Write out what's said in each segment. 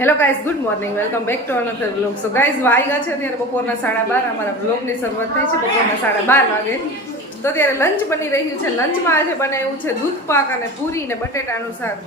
Hello guys, good morning, welcome back to another vlog. So guys, વાગ્યા છે ત્યારે બપોરના 12:30. અમારા વ્લોગની શરૂઆત થઈ છે બપોરના 12:30 વાગે. તો ત્યારે લંચ બની રહ્યું છે. લંચમાં આજે બનાવ્યું છે દૂધ પાક અને પૂરી ને બટેટાનું શાક.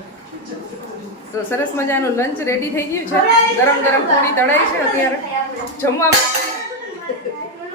તો સરસ મજાનું લંચ રેડી થઈ ગયું છે. ગરમ ગરમ પૂરી તળાઈ છે. અત્યારે જમવા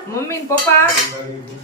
મમ્મી ને પપ્પા,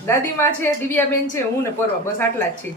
દાદીમાં છે, દિવ્યાબેન છે, હું ને પરવા, બસ આટલા જ છીએ.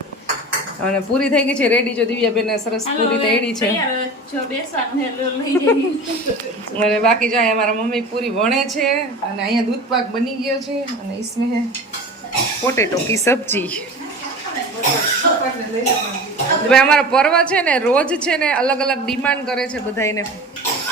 અને પૂરી થઈ ગઈ છે રેડી. જો દિવ્યાબેન સરસ પૂરી તળી છે અને બાકી જો અહીંયા મારા મમ્મી પૂરી વણે છે અને અહીંયા દૂધ પાક બની ગયો છે અને इसमें है પોટેટો કી સબ્જી. ભાઈ અમારા પર્વ છે ને રોજ છે ને અલગ અલગ ડિમાન્ડ કરે છે બધાને,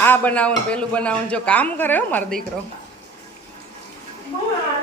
આ બનાવો ને પેલું બનાવો. જો કામ કરે હો મારો દીકરો.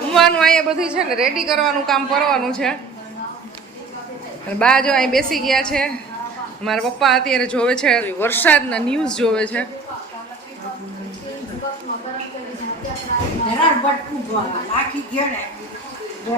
ઊંઘવાનું અહીંયા બધું છે ને રેડી કરવાનું કામ કરવાનું છે. અને બા જો અહીં બેસી ગયા છે. મારા પપ્પા અત્યારે જોવે છે વરસાદના ન્યૂઝ જોવે છે.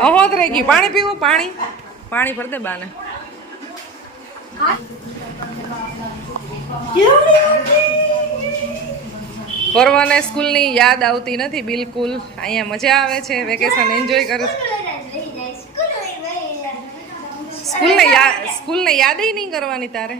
અહોત રહી ગયું. પાણી પીવું? પાણી ભર દે બાને. પરવાને સ્કૂલની યાદ આવતી નથી બિલકુલ. અહીંયા મજા આવે છે, વેકેશન એન્જોય કરે છે. સ્કૂલને યાદ નહીં કરવાની તારે?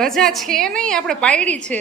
રજા છે નહીં, આપણે પાયડી છે.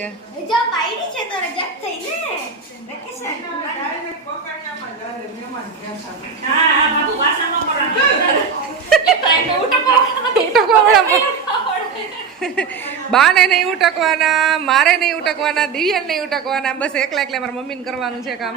બાને નહીં ઉટકવાના, મારે નહીં ઉટકવાના, દિવ્યાને નહીં ઉટકવાના. બસ એકલા મારા મમ્મીને કરવાનું છે કામ.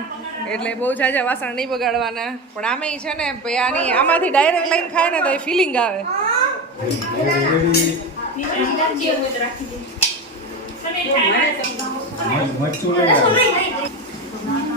એટલે બહુ ઝાઝા વાસણ નહીં બગાડવાના. પણ આમેય છે ને આની આમાંથી ડાયરેક્ટ લઈને ખાય ને તો એ ફિલિંગ આવે.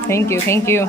Thank you.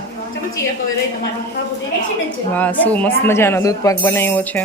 વાહ, શું મસ્ત મજાનો દૂધ પાક બનાવ્યો છે.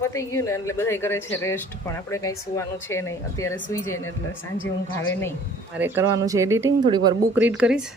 પતી ગયું ને એટલે બધા કરે છે રેસ્ટ, પણ આપણે કંઈ સુવાનું છે નહીં. અત્યારે સુઈ જાય ને એટલે સાંજે ઊંઘ આવે નહીં. મારે કરવાનું છે એડિટિંગ. થોડી વાર બુક રીડ કરીશ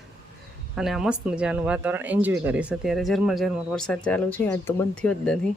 અને આ મસ્ત મજાનું વાતાવરણ એન્જોય કરીશ. અત્યારે ઝરમર વરસાદ ચાલુ છે. આજ તો બંધ થયો જ નથી.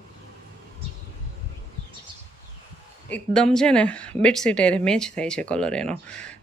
એકદમ છે ને બેડશીટ એ મેચ થાય છે કલર, એનો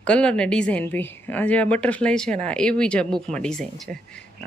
કલર ને ડિઝાઇન બી. આજે આ બટરફ્લાય છે ને એવી જ આ બુકમાં ડિઝાઇન છે.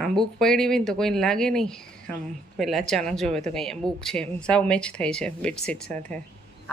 આ બુક પડી હોય ને તો કોઈને લાગે નહીં. આમ પહેલાં અચાનક જોવે તો કંઈ બુક છે એમ સાવ મેચ થાય છે બેડશીટ સાથે.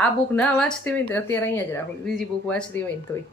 આ બુક ના વાંચતી હોય ને તો અત્યારે અહીંયા જ રાખું. બીજી બુક વાંચતી હોય ને તોય.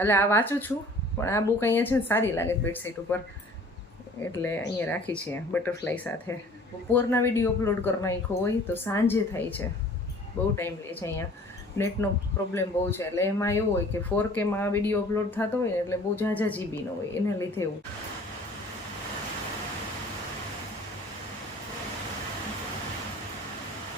એટલે આ વાંચું છું પણ આ બુક અહીંયા છે ને સારી લાગે બેડશીટ ઉપર, એટલે અહીંયા રાખી છે બટરફ્લાય સાથે. બપોરના વિડીયો અપલોડ કરી નાખ્યો હોય તો સાંજે થાય છે. બહુ ટાઈમ લે છે. અહીંયા નેટનો પ્રોબ્લેમ બહુ છે. એટલે એમાં એવું હોય કે 4Kમાં વિડીયો અપલોડ થતો હોય ને એટલે બહુ ઝાઝા જીબીનો હોય, એને લીધે એવું.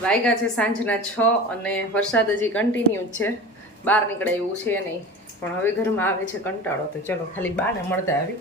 વાગ્યા છે સાંજના 6 અને વરસાદ હજી કન્ટિન્યુ જ છે. બહાર નીકળાય એવું છે નહીં, પણ હવે ઘરમાં આવે છે કંટાળો. તો ચલો ખાલી બાને મળતા આવી.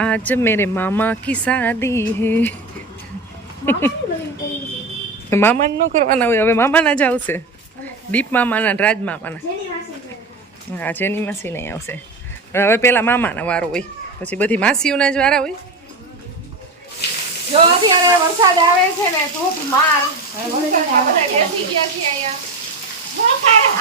आज मेरे मामा की शादी है. તો મામાને ન કરવાના હોય, હવે મામાના જ આવશે. દીપ મામાના, રાજ મામાના. હા, જેની માસી નહીં આવશે. પણ હવે પેલા મામાના વારો હોય, પછી બધી માસીઓના જ વારા હોય. જો અત્યારે વરસાદ આવે છે ને ધોધમાર. બેસી ગયા છીએ અહીંયા.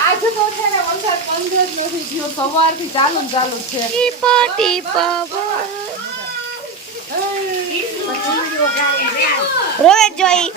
આજ તો છે ને વરસાદ બંધ જ નથી થયો. સવારથી ચાલુ છે. રોજ જોઈ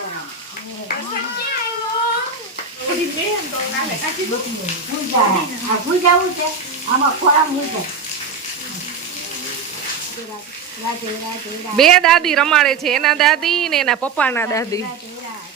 બે દાદી રમાડે છે, એના દાદી ને એના પપ્પાના દાદી.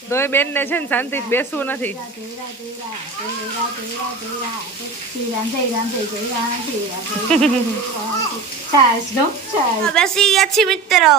તો એ બેન ને છે ને શાંતિથી બેસવું નથી. બેસી ગયા છીએ મિત્રો.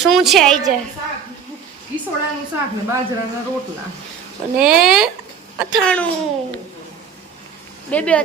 શું છે આજે? ઈસોડાનું શાક ને બાજરાના રોટલા અને અથાણું. બે હતા.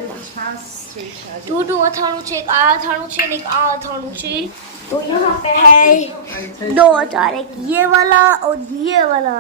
ઢૂઢું અથાણું છે, એક આ અથાણું છે ને એક આ અથાણું છે. तो यहाँ पे है 2 अचार, एक ये वाला और ये वाला।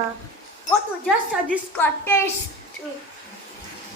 वो तो जस्ट जिसका टेस्ट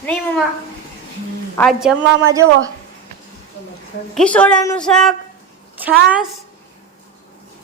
नहीं मम्मा। आज જમવામાં જુઓ કિશોરાનું શાક, છાશ,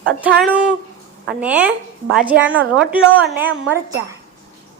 અથાણું અને બાજરાનો રોટલો અને મરચા,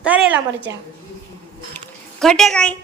તરેલા મરચા. ઘટે કાંઈ?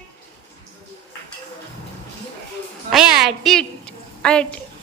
અહીંયા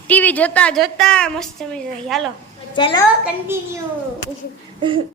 ટીવી જોતા જોતા મસ્ત મજા. હાલો ચલો કન્ટિન્યુ.